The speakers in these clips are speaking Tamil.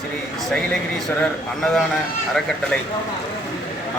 ஸ்ரீ சைலகிரீஸ்வரர் அன்னதான அறக்கட்டளை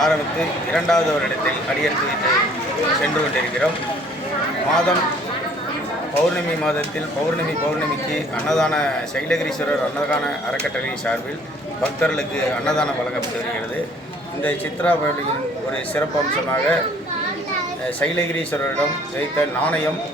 ஆரம்பித்து 2வது வருடத்தில் அடியெடுத்து வைத்து சென்று கொண்டிருக்கிறோம். மாதம் பௌர்ணமி மாதத்தில் பௌர்ணமிக்கு அன்னதான சைலகிரீஸ்வரர் அன்னதான அறக்கட்டளை சார்பில் பக்தர்களுக்கு அன்னதானம் வழங்கப்பட்டு வருகிறது. இந்த சித்ரா பவனியின் ஒரு சிறப்பம்சமாக சைலகிரீஸ்வரரிடம் வைத்த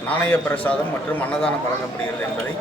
நாணய பிரசாதம் மற்றும் அன்னதானம் வழங்கப்படுகிறது என்பதை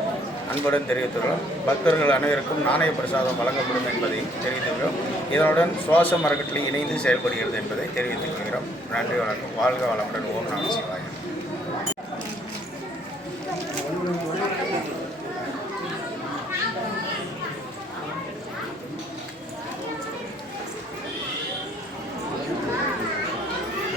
அன்புடன் தெரிவித்துள்ளோம். பக்தர்கள் அனைவருக்கும் நாணய பிரசாதம் வழங்கப்படும் என்பதை தெரிவித்துள்ளோம். இதனுடன் சுவாசம் அறக்கட்டளை இணைந்து செயல்படுகிறது என்பதை தெரிவித்துக் கொள்கிறோம். நன்றி, வணக்கம். வாழ்க வளமுடன். ஓம் நம சிவாய.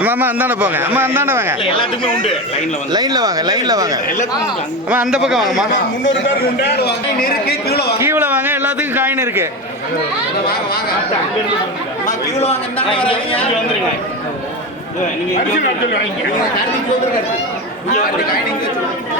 அம்மா அந்தாண்ட போங்க. அம்மா அந்தாண்ட வாங்க. எல்லாத்துக்குமே உண்டு. லைன்ல வாங்க. அம்மா அந்த பக்கம் வாங்கம்மா. 300 பேர் உண்டு. இருக்கு கீழ வாங்க. எல்லாத்துக்கும் காயின் இருக்கு. வாங்க. அம்மா கீழ வாங்க. இந்தாண்ட வந்துருங்க.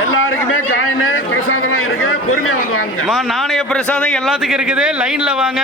எல்லாருக்குமே காயின் பிரசாதம் இருக்கு. பொறுமையா வந்து வாங்க. நாணய பிரசாதம் எல்லாத்துக்கும் இருக்குது. லைன்ல வாங்க.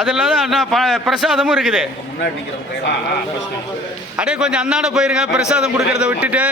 அதில் தான் அண்ணா பிரசாதமும் இருக்குது. முன்னாடி நிற்கிறவங்க அப்படியே கொஞ்சம் அந்தாண்ட போயிருங்க, பிரசாதம் கொடுக்கறத விட்டுட்டு.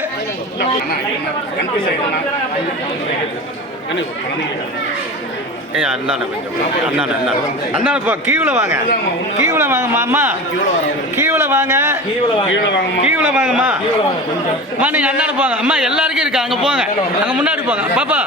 ஏய் அந்தாண்ட கொஞ்சம் அந்தாண்ட போ, கீழே வாங்க, கீழே வாங்கம்மா. அம்மா கீழே வாங்க, கீழே வாங்கம்மா. அம்மா நீங்கள் அந்தாண்ட போங்க. அம்மா எல்லாருக்கும் இருக்கு, அங்கே போங்க, அங்கே முன்னாடி போங்க. பாப்பா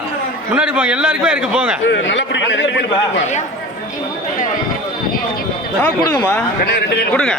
முன்னாடி போங்க, எல்லாருக்குமே இருக்கு, போங்க. ஆ கொடுங்கம்மா, கொடுங்க.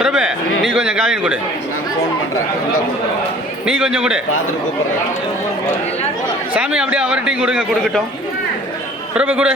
பிரபு நீ கொஞ்சம் காயின் கொடு, நீ கொஞ்சம் கொடு. சாமி அப்படியே அவர்கிட்டையும் கொடுங்க, கொடுக்கட்டும். பிரபு கொடு.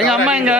எங்க அம்மா எங்க?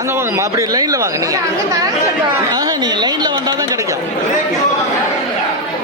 அங்க வாங்கம்மா, அப்படி லைன்ல வாங்க. நீங்க நீங்க லைன்ல வந்தால் தான் கிடைக்கும்.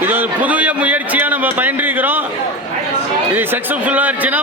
இது ஒரு புதிய முயற்சியாக நம்ம பயின்றிருக்கிறோம். இது சக்ஸஸ்ஃபுல்லாக இருந்துச்சுன்னா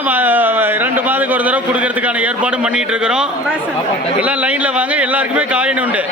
2 மாதத்துக்கு ஒரு தடவை கொடுக்கறதுக்கான ஏற்பாடும் பண்ணிட்டு இருக்கிறோம். எல்லாம் லைனில் வாங்க, எல்லாருக்குமே காயின் உண்டு.